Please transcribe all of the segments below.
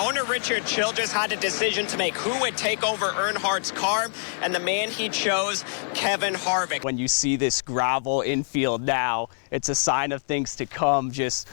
Owner Richard Childress had a decision to make who would take over Earnhardt's car, and the man he chose, Kevin Harvick. When you see this gravel infield now, it's a sign of things to come. Just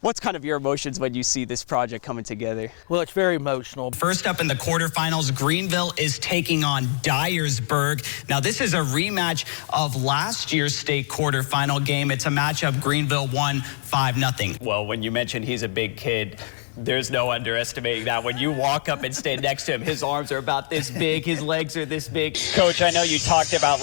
what's kind of your emotions when you see this project coming together? Well, it's very emotional. First up in the quarterfinals, Greenville is taking on Dyersburg. Now, this is a rematch of last year's state quarterfinal game. It's a matchup Greenville won 5-0. Well, when you mentioned he's a big kid, there's no underestimating that. When you walk up and stand next to him, his arms are about this big, his legs are this big. Coach, I know you talked about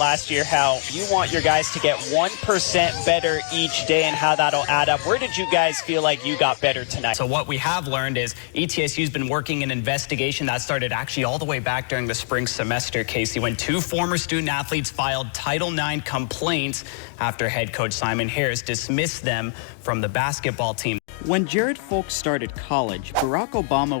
last year how you want your guys to get 1% better each day and how that'll add up. Where did you guys feel like you got better tonight? So what we have learned is ETSU's been working an investigation that started actually all the way back during the spring semester, Casey, when 2 former student athletes filed Title IX complaints after head coach Simon Harris dismissed them from the basketball team. When Jared Folks started college, Barack Obama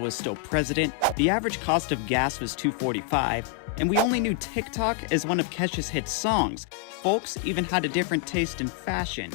was still president, the average cost of gas was $2.45, and we only knew TikTok as one of Kesha's hit songs. Folks even had a different taste in fashion.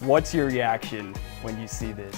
What's your reaction when you see this?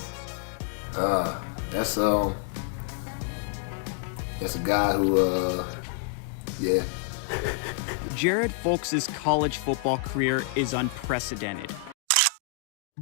That's a guy who, yeah. Jared Folks' college football career is unprecedented.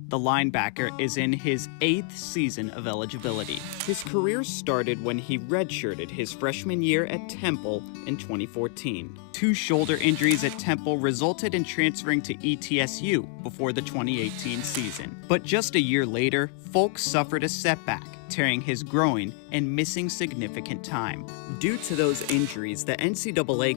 The linebacker is in his 8th season of eligibility. His career started when he redshirted his freshman year at Temple in 2014. 2 shoulder injuries at Temple resulted in transferring to ETSU before the 2018 season. But just a year later, Folks suffered a setback, tearing his groin and missing significant time. Due to those injuries, the NCAA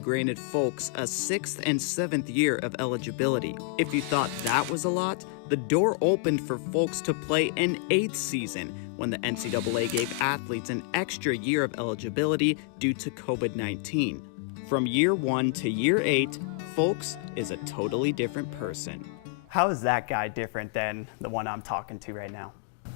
granted Folks a 6th and 7th year of eligibility. If you thought that was a lot, the door opened for Folks to play an 8th season when the NCAA gave athletes an extra year of eligibility due to COVID-19. From year 1 to year 8, Folks is a totally different person. How is that guy different than the one I'm talking to right now?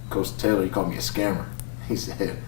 Coach Taylor, he called me a scammer. He said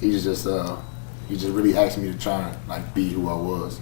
he just really asked me to try and like be who I was,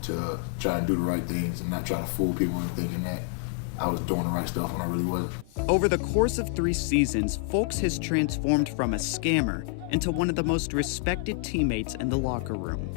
to try and do the right things and not try to fool people into thinking that I was doing the right stuff when I really wasn't. Over the course of 3 seasons, Folks has transformed from a scammer into one of the most respected teammates in the locker room.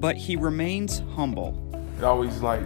But he remains humble. It's always like,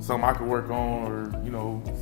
something I could work on or,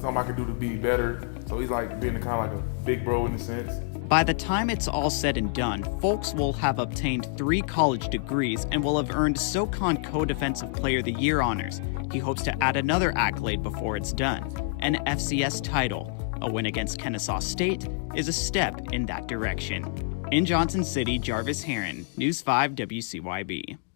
something I could do to be better. So he's like being kind of like a big bro in a sense. By the time it's all said and done, Folks will have obtained 3 college degrees and will have earned SoCon Co-Defensive Player of the Year honors. He hopes to add another accolade before it's done, an FCS title. A win against Kennesaw State is a step in that direction. In Johnson City, Jarvis Haren, News 5 WCYB.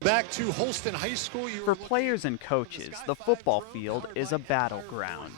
Back to Holston High School. For players and coaches, the football field is a battleground.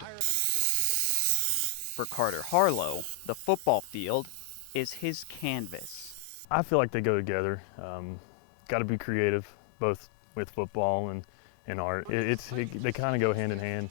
For Carter Harlow, the football field is his canvas. I feel like they go together. Got to be creative, both with football and art. They kind of go hand in hand,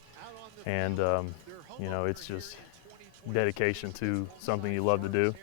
and it's just dedication to something you love to do.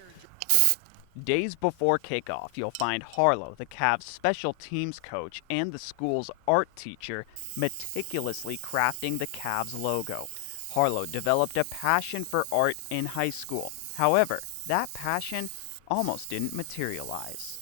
Days before kickoff, you'll find Harlow, the Cavs' special teams coach, and the school's art teacher meticulously crafting the Cavs logo. Harlow developed a passion for art in high school. However, that passion almost didn't materialize.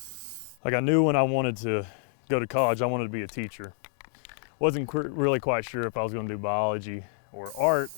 Like, I knew when I wanted to go to college, I wanted to be a teacher. Wasn't really quite sure if I was going to do biology or art,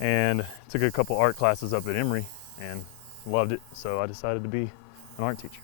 and took a couple art classes up at Emory and loved it, so I decided to be an art teacher.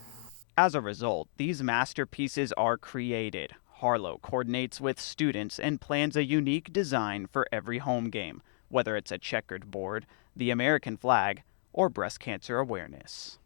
As a result, these masterpieces are created. Harlow coordinates with students and plans a unique design for every home game, whether it's a checkered board, the American flag, or breast cancer awareness.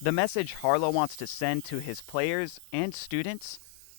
The message Harlow wants to send to his players and students: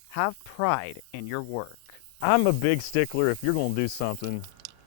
have pride in your work. I'm a big stickler. If you're going to do something,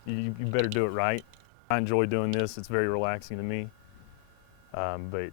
you better do it right. I enjoy doing this. It's very relaxing to me. But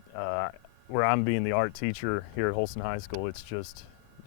where I'm being the art teacher here at Holston High School, it's just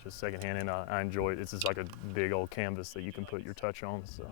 secondhand, and I enjoy it. It's just like a big old canvas that you can put your touch on. So.